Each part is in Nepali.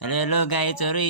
हेलो हेलो गाइजहरू,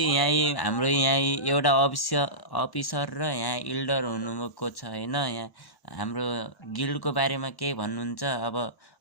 हाम्रो यहाँ एउटा अफिसर र यहाँ इल्डर हुनुभएको छ होइन। यहाँ हाम्रो गिल्डको बारेमा केही भन्नुहुन्छ?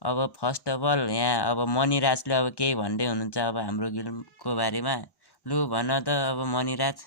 अब फर्स्ट अफ अल यहाँ अब मणिराजले अब केही भन्दै हुनुहुन्छ अब हाम्रो गिल्डको बारेमा। लु भन त अब मणिराज।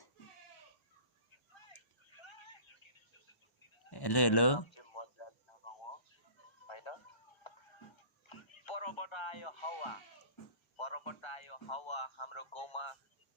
Hello hello. परबाट आयो हावा हाम्रो गाउँमा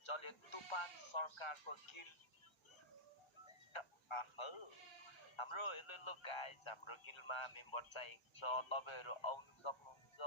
चल्यो तुफान सरकारको गिल हाम्रो हेलो गाइज हाम्रो गिलमा मेम्बर चाहिएको छ तपाईहरु आउनु सक्नुहुन्छ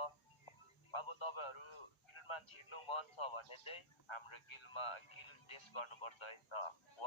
अब तपाईहरु गिलमा छिर्नु मन छ भने चाहिँ हाम्रो गिलमा गिल टेस्ट गर्नुपर्छ है त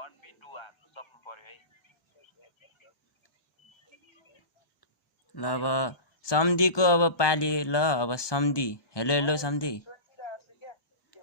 1v2 हाल्नु सक्नु पर्यो है ल अब सम्धीको अब पाली। ल अब सम्धी। Hello hello सम्धी।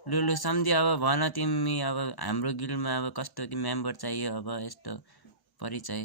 लु सम्धी अब भन तिमी अब हाम्रो गिल्डमा अब कस्तो मेम्बर चाहियो अब यस्तो परिचय।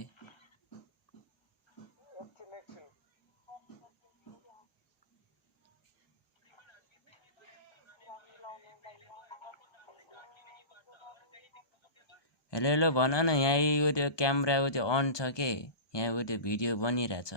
हेलो हेलो भन न, यहाँ त्यो क्यामेरा त्यो अन छ के? यहाँ त्यो भिडियो बनिरहेछ।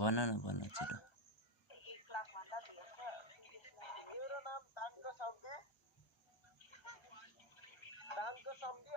भन न छिटो।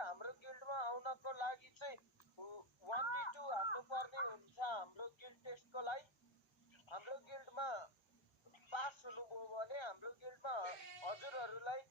हाम्रो गिल्डमा आउनको लागि चाहिँ 1v2 हाल्नुपर्ने हुन्छ हाम्रो गिल्ड टेस्टको लागि हाम्रो गिल्डमा पास हुनुभयो भने हाम्रो गिल्डमा हजुरहरूलाई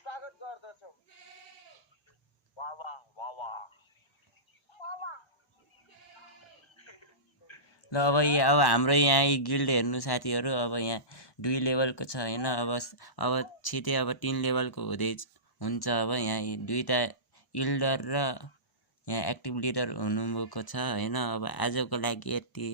स्वागत गर्दछौँ। ल अब हाम्रो यहाँ गिल्ड हेर्नु साथीहरू, अब यहाँ 2 लेभलको छ होइन। अब छिटै अब 3 लेभलको हुन्छ। अब यहाँ 2टा इल्डर र यहाँ एक्टिभ लिडर हुनुभएको छ होइन। अब आजको लागि यति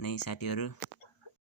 नै साथीहरू।